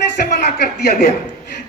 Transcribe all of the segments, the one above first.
بننے سے منع کر دیا گیا.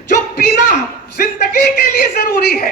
جو پینا زندگی کے لیے ضروری ہے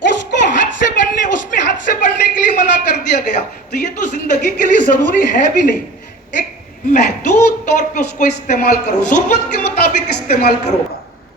اس کو حد سے بڑھنے، اس میں حد سے بڑھنے کے لیے منع کر دیا گیا. تو یہ تو زندگی کے لیے ضروری ہے بھی نہیں، ایک محدود طور پہ اس کو استعمال کرو، ضرورت کے مطابق استعمال کرو.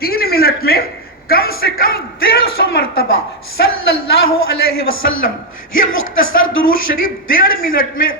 3 منٹ میں کم سے کم 150 مرتبہ صلی اللہ علیہ وسلم، یہ مختصر درود شریف 3 منٹ میں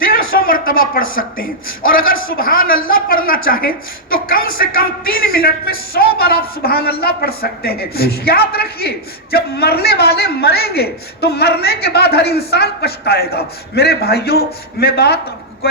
150 مرتبہ پڑھ سکتے ہیں. اور اگر سبحان اللہ پڑھنا چاہیں تو کم سے کم 3 منٹ میں 100 بار آپ سبحان اللہ پڑھ سکتے ہیں. یاد رکھیے جب مرنے والے مریں گے تو مرنے کے بعد ہر انسان پچھتائے گا. میرے بھائیوں، میں بات وہ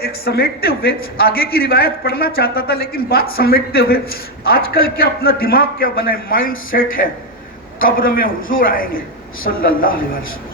ایک سمیٹتے ہوئے آگے کی روایت پڑھنا چاہتا تھا، لیکن بات سمیٹتے ہوئے آج کل کیا اپنا دماغ کیا بنا ہے، مائنڈ سیٹ ہے قبر میں حضور آئیں گے صلی اللہ علیہ وسلم.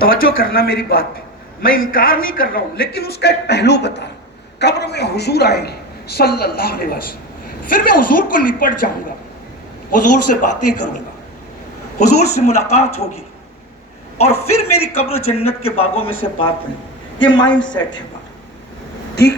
توجہ کرنا میری بات پہ، میں انکار نہیں کر رہا ہوں لیکن اس کا ایک پہلو بتا رہا ہوں. قبر میں حضور آئیں گے صلی اللہ علیہ وسلم، پھر میں حضور کو لپٹ جاؤں گا، حضور سے باتیں کروں گا، حضور سے ملاقات ہوگی، اور پھر میری قبر جنت کے باغوں میں سے بات بنے. یہ مائنڈ سیٹ ہے بات، ٹھیک.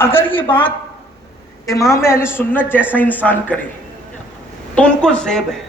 اگر یہ بات امام اہل سنت جیسا انسان کرے تو ان کو زیب ہے.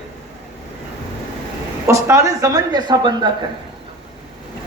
استاد زمن جیسا بندہ کرے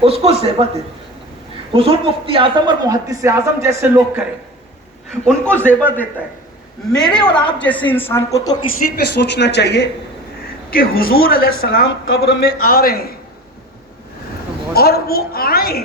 اس کو زیبہ دے. حضور مفتی اعظم اور محدث اعظم جیسے لوگ کریں ان کو زیبہ دیتا ہے. میرے اور آپ جیسے انسان کو تو اسی پہ سوچنا چاہیے کہ حضور علیہ السلام قبر میں آ رہے ہیں، اور وہ آئیں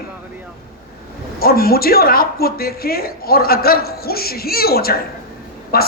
اور مجھے اور آپ کو دیکھیں، اور اگر خوش ہی ہو جائیں بس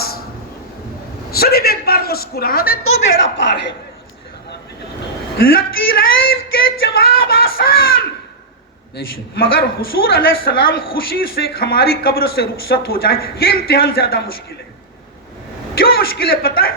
صرف ایک بار مسکرا دے تو بیڑا پار ہے. نکیرین کے جواب آسان، مگر حضور علیہ السلام خوشی سے ہماری قبر سے رخصت ہو جائیں یہ امتحان زیادہ مشکل ہے. کیوں مشکل ہے پتہ ہے؟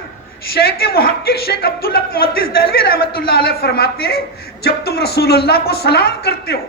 شیخ محقق شیخ عبداللہ محدث دہلوی رحمت اللہ علیہ فرماتے ہیں جب تم رسول اللہ کو سلام کرتے ہو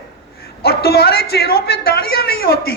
اور تمہارے چہروں پہ داڑیاں نہیں ہوتی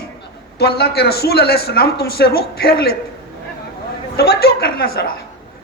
تو اللہ کے رسول علیہ السلام تم سے رخ پھیر لیتے. توجہ کرنا ذرا،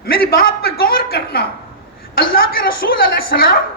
میری بات پہ غور کرنا. اللہ کے رسول علیہ السلام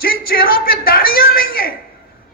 جن چہروں پہ داڑیاں نہیں ہیں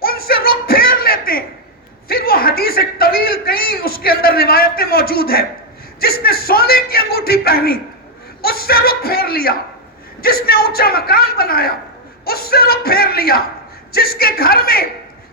ان سے رخ پھیر لیتے ہیں. پھر وہ حدیث ایک طویل، کئی اس کے اندر روایتیں موجود ہیں. جس نے سونے کی انگوٹھی پہنی اس سے رخ پھیر لیا، جس نے اونچا مکان بنایا اس سے رخ پھیر لیا، جس کے گھر میں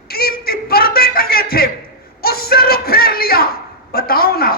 قیمتی پردے ٹنگے تھے اس سے رخ پھیر لیا. بتاؤ نا،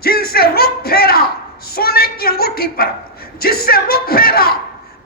جن سے رخ پھیرا سونے کی انگوٹھی پر، جس سے رخ پھیرا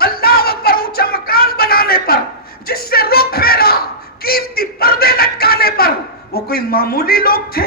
اللہ اکبر اونچا مکان بنانے پر، جس سے رخ پھیرا قیمتی پردے لٹکانے پر، وہ کوئی معمولی لوگ تھے؟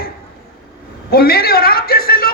وہ میرے اور آپ جیسے لوگ